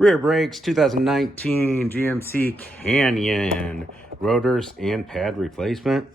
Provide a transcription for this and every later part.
Rear brakes, 2019 GMC Canyon. Rotors and pad replacement.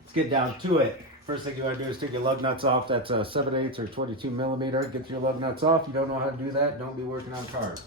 Let's get down to it. First thing you want to do is take your lug nuts off. That's a 7/8 or 22 millimeter. Get your lug nuts off. You don't know how to do that, don't be working on cars.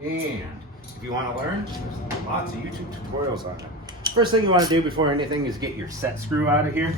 And if you want to learn, there's lots of YouTube tutorials on it. First thing you want to do before anything is get your set screw out of here.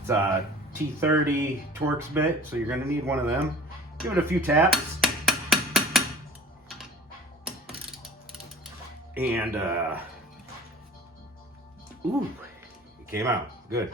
It's a T30 Torx bit, so you're going to need one of them. Give it a few taps. And, ooh, it came out, good.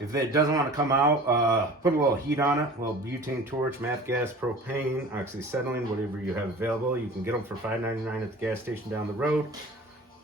If it doesn't want to come out, put a little heat on it, a little butane torch, math gas, propane, oxyacetylene, whatever you have available. You can get them for $5.99 at the gas station down the road.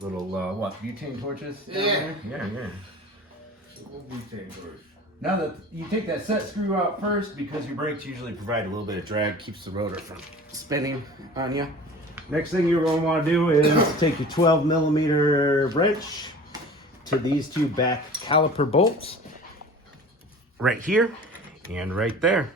Little, what, butane torches? Yeah. Yeah. Butane torch. Now that you take that set screw out first, because your brakes usually provide a little bit of drag, keeps the rotor from spinning on you. Next thing you're going to want to do is take your 12 millimeter wrench to these two back caliper bolts right here and right there.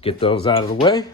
Get those out of the way.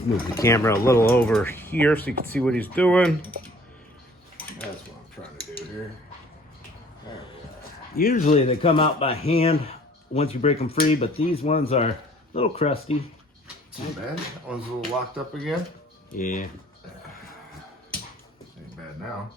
Move the camera a little over here so you can see what he's doing. That's what I'm trying to do here. There we are. Usually they come out by hand once you break them free, but these ones are a little crusty. Too bad. That one's a little locked up again. Yeah. Ain't bad now.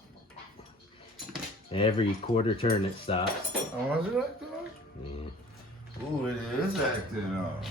Every quarter turn it stops. Oh, was it acting up? Yeah. Ooh, it is acting up.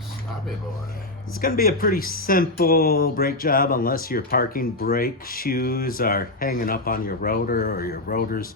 Stop it, boy. It's going to be a pretty simple brake job unless your parking brake shoes are hanging up on your rotor or your rotor's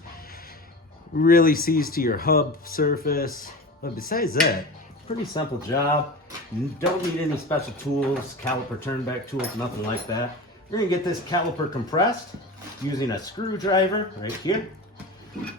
really seized to your hub surface. But besides that, pretty simple job. You don't need any special tools, caliper turn back tools, nothing like that. You're going to get this caliper compressed using a screwdriver right here.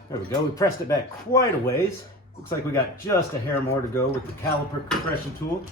There we go. We pressed it back quite a ways. Looks like we got just a hair more to go with the caliper compression tool.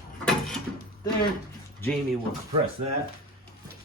There, Jamie will compress that.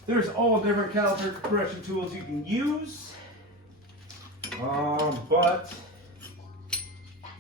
There's all different caliper compression tools you can use. But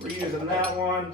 we're using that one.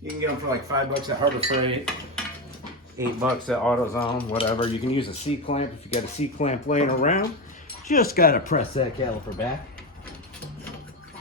You can get them for like $5 at Harbor Freight, $8 at AutoZone, whatever. You can use a C-clamp if you got a C-clamp laying around. Just gotta press that caliper back.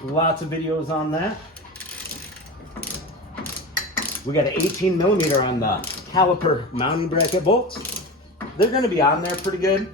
Lots of videos on that. We got an 18 millimeter on the caliper mounting bracket bolts. They're gonna be on there pretty good.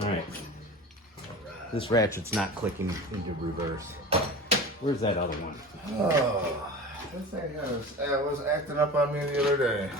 All right. This ratchet's not clicking into reverse. Where's that other one? Oh, this thing was acting up on me the other day.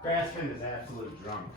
Craftsman is absolute drunk.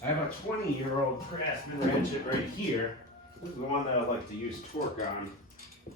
I have a 20-year-old Craftsman ratchet right here. This is the one that I like to use torque on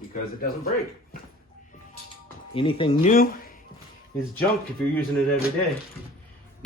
because it doesn't break. Anything new is junk if you're using it every day.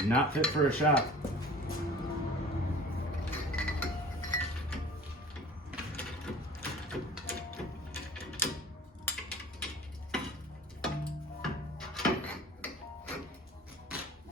Not fit for a shop.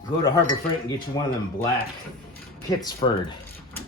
Go to Harbor Freight and get you one of them black Pittsford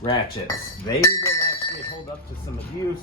ratchets. They will actually hold up to some abuse.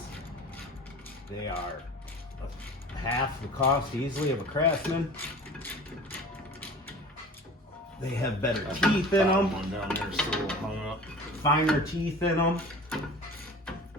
They are half the cost easily of a Craftsman. They have better teeth in them. One down there still hung up. Finer teeth in them.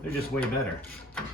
They're just way better.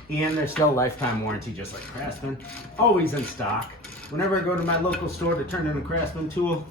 And they're still lifetime warranty just like Craftsman. Always in stock. Whenever I go to my local store to turn in a Craftsman tool,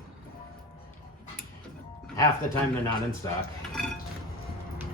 half the time they're not in stock.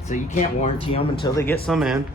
So you can't warranty them until they get some in.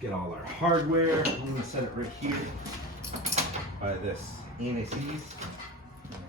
Get all our hardware. I'm gonna set it right here by this anti-seize.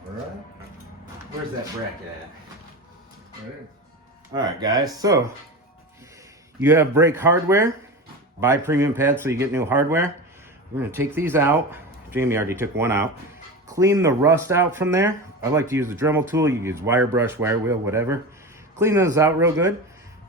Alright. Where's that bracket at? Right. Alright guys, so you have brake hardware. Buy premium pads so you get new hardware. We're gonna take these out. Jamie already took one out. Clean the rust out from there. I like to use the Dremel tool. You can use wire brush, wire wheel, whatever. Clean those out real good.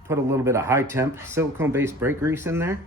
Put a little bit of high temp silicone-based brake grease in there.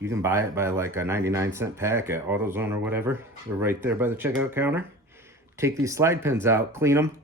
You can buy it by like a 99-cent pack at AutoZone or whatever. They're right there by the checkout counter. Take these slide pins out, clean them,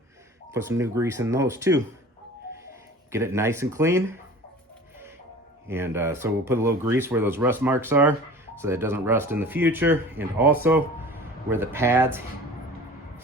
put some new grease in those too. get it nice and clean. And so we'll put a little grease where those rust marks are so that it doesn't rust in the future, and also where the pads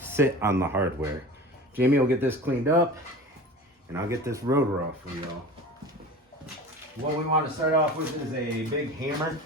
sit on the hardware. Jamie will get this cleaned up, and I'll get this rotor off for y'all. What we want to start off with is a big hammer.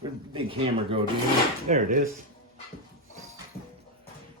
Where'd the big hammer go, dude? There it is.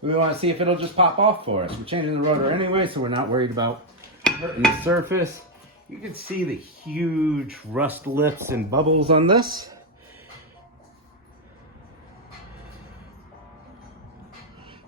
We want to see if it'll just pop off for us. We're changing the rotor anyway, so we're not worried about hurting the surface. You can see the huge rust lifts and bubbles on this.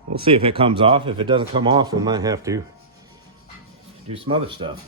We'll see if it comes off. If it doesn't come off, we might have to do some other stuff.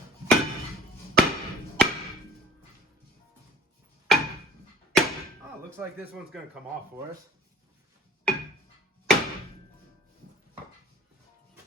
Oh, looks like this one's gonna come off for us.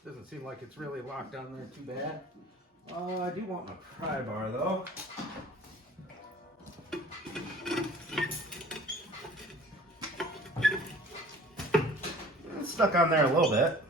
Doesn't seem like it's really locked down there too bad. I do want my pry bar though. It's stuck on there a little bit.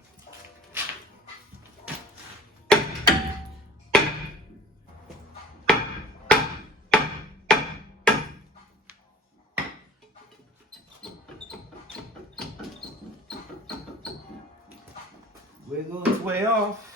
Wiggle its way off.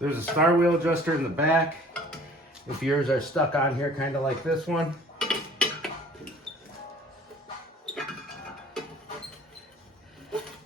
There's a star wheel adjuster in the back. If yours are stuck on here kind of like this one.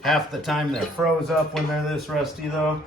Half the time they're froze up when they're this rusty though.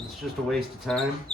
It's just a waste of time.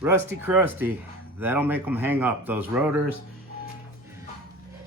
Rusty crusty, that'll make them hang up, those rotors.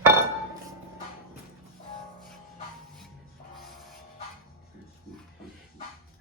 If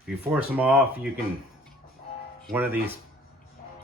you force them off, you can, one of these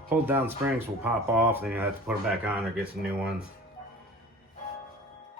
hold down springs will pop off, then you'll have to put them back on or get some new ones.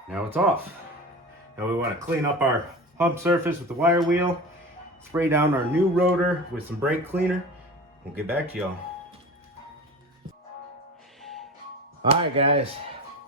Now it's off. Now we want to clean up our hub surface with the wire wheel, spray down our new rotor with some brake cleaner. We'll get back to y'all. Alright guys,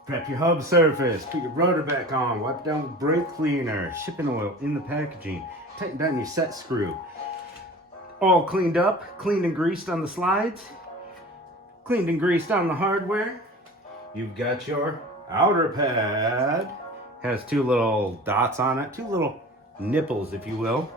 prep your hub surface, put your rotor back on, wipe down with brake cleaner, shipping oil in the packaging, tighten down your set screw. All cleaned up, cleaned and greased on the slides, cleaned and greased on the hardware. You've got your outer pad, has two little dots on it, two little nipples if you will.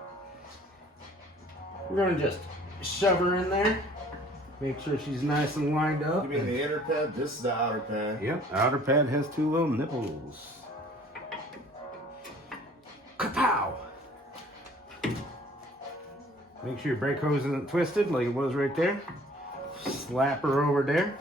We're going to just shove her in there. Make sure she's nice and lined up. You mean the inner pad? This is the outer pad. Yep, outer pad has two little nipples. Kapow! Make sure your brake hose isn't twisted like it was right there. Slap her over there.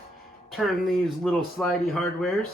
Turn these little slidey hardwares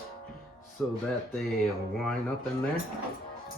so that they line up in there.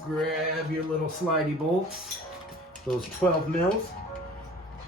Grab your little slidey bolts, those 12 mils.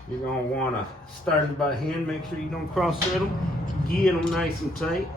You're going to want to start it by hand. Make sure you don't cross-thread them. Get them nice and tight.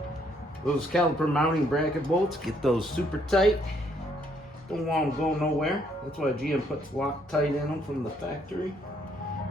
Those caliper mounting bracket bolts, get those super tight. Don't want them going nowhere. That's why GM puts Loctite in them from the factory.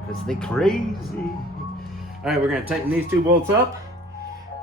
Because they crazy. Alright, we're going to tighten these two bolts up.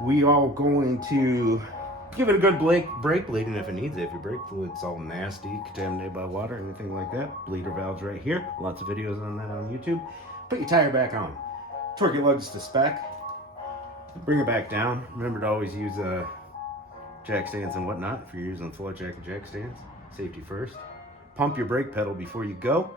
We are going to give it a good brake bleeding if it needs it. If your brake fluid's all nasty, contaminated by water, anything like that, bleeder valves right here. Lots of videos on that on YouTube. Put your tire back on. Torque your lugs to spec. Bring it back down. Remember to always use jack stands and whatnot if you're using floor jack and jack stands. Safety first. Pump your brake pedal before you go,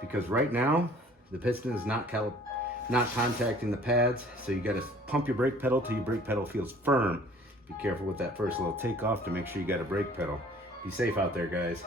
because right now the piston is not contacting the pads, so you got to pump your brake pedal till your brake pedal feels firm. Be careful with that first little takeoff to make sure you got a brake pedal. Be safe out there, guys.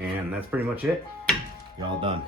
And that's pretty much it. You're all done.